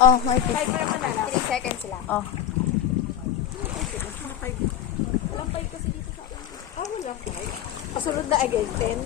Oh, may piso. 3 seconds lang. Oh. Lampay kasi dito sa akin. Wala. Kasunod na again, 10.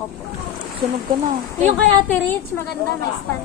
Opo. Sunog ka na. Yung kay Ate Rich, maganda, may stand.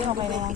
Okay na yan.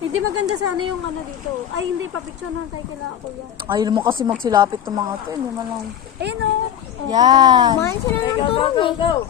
Hindi maganda sana yung ano dito. Ay, hindi pa picture na tayo kila kuya. Ayaw mo kasi magsilapit ng mga to. Hindi man lang. Ayun o. Yan. Kumain sila ng turong eh. Go!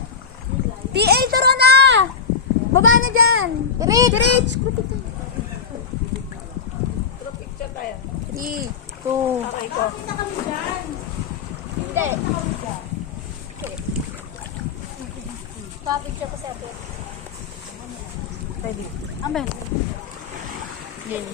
TA, turo na! Baba na dyan! Rich! Rich! Picture tayo. 3, 2. Okay, go. Hindi. Pa-picture ko sa Ate. Ready. Amben. Yan.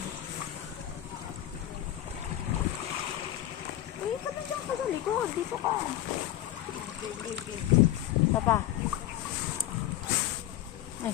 Uy, ka na dyan ka sa likod. Dito ka. Papa. Ay.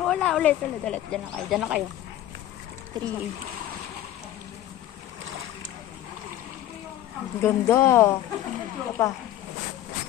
Wala ulit. Ulit. Diyan na kayo. Diyan na kayo. 3. Ganda. Papa.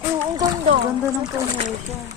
Oo, ang ganda. Ganda ng promotion.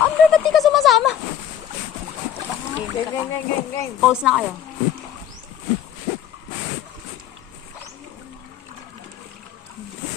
Amber, ba't di ka sumasama? Game. Pause na kayo.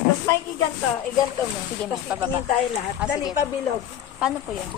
Tapos may iganto mo. Sige, Tapos pababa. titingin tayo lahat. Ah, Dali, sige. pabilog. Paano po yun?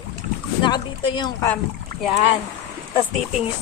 Nakadito yung cam. Yan. Tapos titingin.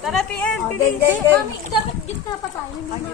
Tara, TN. Game. Mami, dapat gitna pa tayo. Hindi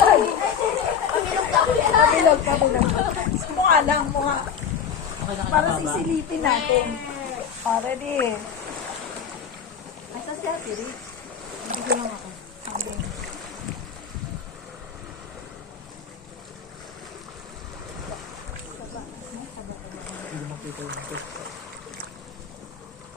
tayo. Pabilog. Mukha lang, mukha. Para sisilipin natin. Ready? Asa siya, Siri? Hindi ko lang ako.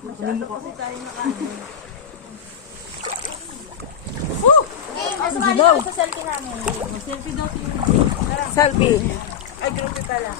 Masyado kasi tayo nakaano. Sumali ka sa selfie namin. Selfie. Ay, grupo pala.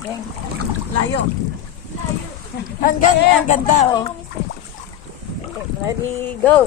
Bang. Layo. Ang ganda, oh. Okay, ready, go.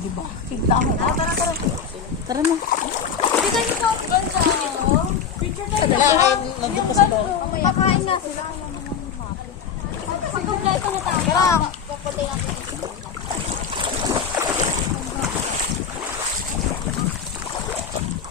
Diba? Kita ko. Tara na. Hindi tayo sa ganda. Picture tayo. Nandun pa sila. Kakain nga sila. Pag kompleto na tayo. Papunta natin.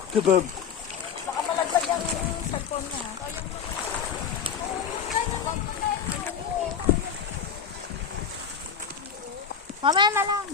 Kebab. Baka malaglag yung cellphone mo, ha? Mamaya na lang.